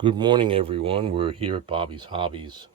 Good morning, everyone. We're here at Bobby's Hobbies,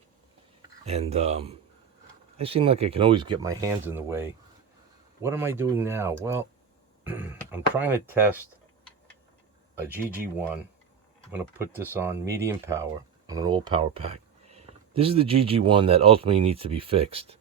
and I seem like I can always get my hands in the way. What am I doing now? Well, I'm trying to test a GG-1. I'm going to put this on medium power on an old power pack. This is the GG-1 that ultimately needs to be fixed.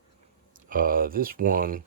This one,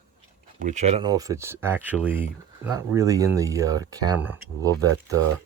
which I don't know if it's actually not really in the camera. Love that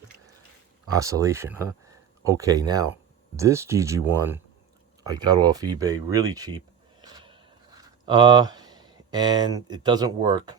oscillation, huh? Okay, now this GG-1 I got off eBay really cheap. And it doesn't work.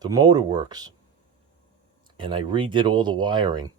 The motor works, and I redid all the wiring.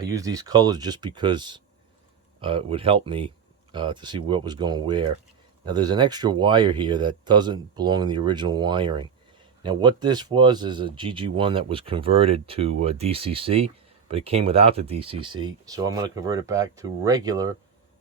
I used these colors just because it would help me to see what was going where. Now, there's an extra wire here that doesn't belong in the original wiring. Now, what this was is a GG-1 that was converted to d.c.c, but it came without the d.c.c, so I'm going to convert it back to regular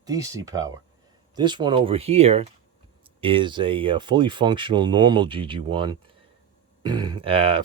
DC power. This one over here is a fully functional normal GG-1,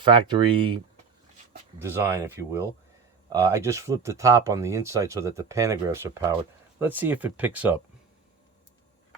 factory design, if you will. I just flipped the top on the inside so that the pantographs are powered. Let's see if it picks up.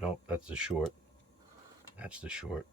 No, that's the short. That's the short.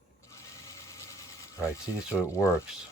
All right, see, so it works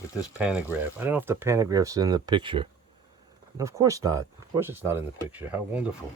with this pantograph. I don't know if the pantograph's in the picture. No, of course not. Of course it's not in the picture. How wonderful.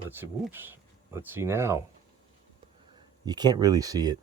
Let's see. Whoops. Let's see now. You can't really see it.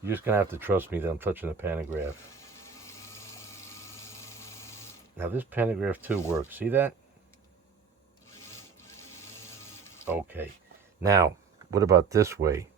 You're just going to have to trust me that I'm touching the pantograph. Now this pantograph too works. See that? Okay. Now, what about this way?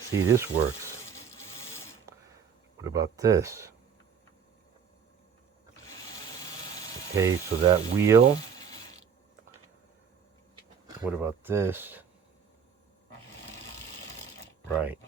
See, this works. What about this? Okay, so that wheel. What about this? Right.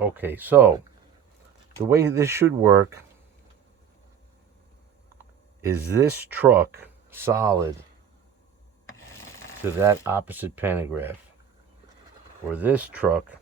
Okay, so the way this should work is this truck solid to that opposite pantograph, or this truck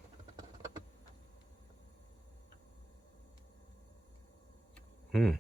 let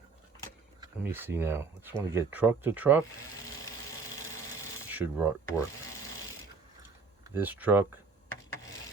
me see now. I just want to get truck to truck. Should work. This truck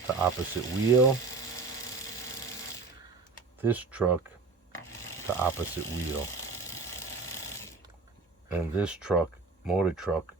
to opposite wheel. This truck to opposite wheel. And this truck, motor truck,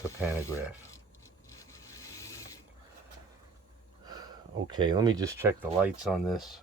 to pantograph. Okay, let me just check the lights on this.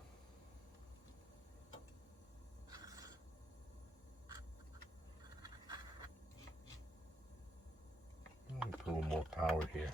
Let me put a little more power here.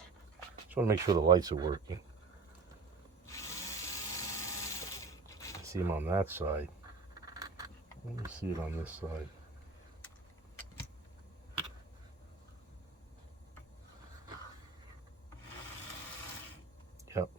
Just want to make sure the lights are working. See them on that side. Let me see it on this side. Yep.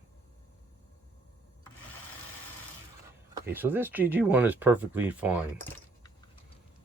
Okay, so this GG-1 is perfectly fine.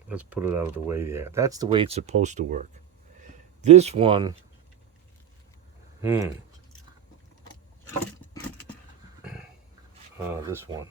Let's put it out of the way there. That's the way it's supposed to work. This one, this one.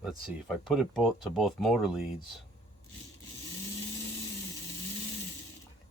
Let's see, if I put it to both motor leads.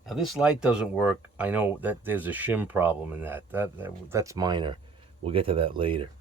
Now this light doesn't work. I know that there's a shim problem in that. That's minor. We'll get to that later.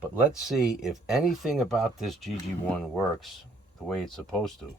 But let's see if anything about this GG-1 works the way it's supposed to.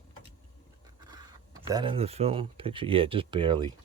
Is that in the film picture? Yeah, just barely.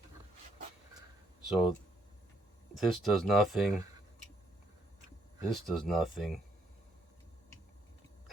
So this does nothing. This does nothing.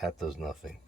That does nothing.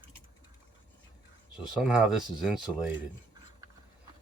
So somehow this is insulated.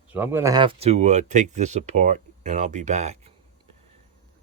So I'm going to have to take this apart, and I'll be back.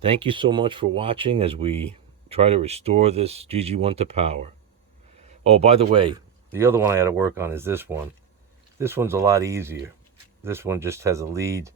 Thank you so much for watching as we try to restore this GG-1 to power. Oh, by the way, the other one I had to work on is this one. This one's a lot easier. This one just has a lead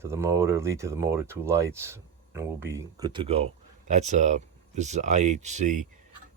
to the motor, 2 lights, and we'll be good to go. This is IHC.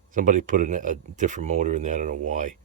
Somebody put a different motor in there. I don't know why.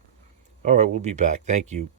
All right, we'll be back. Thank you.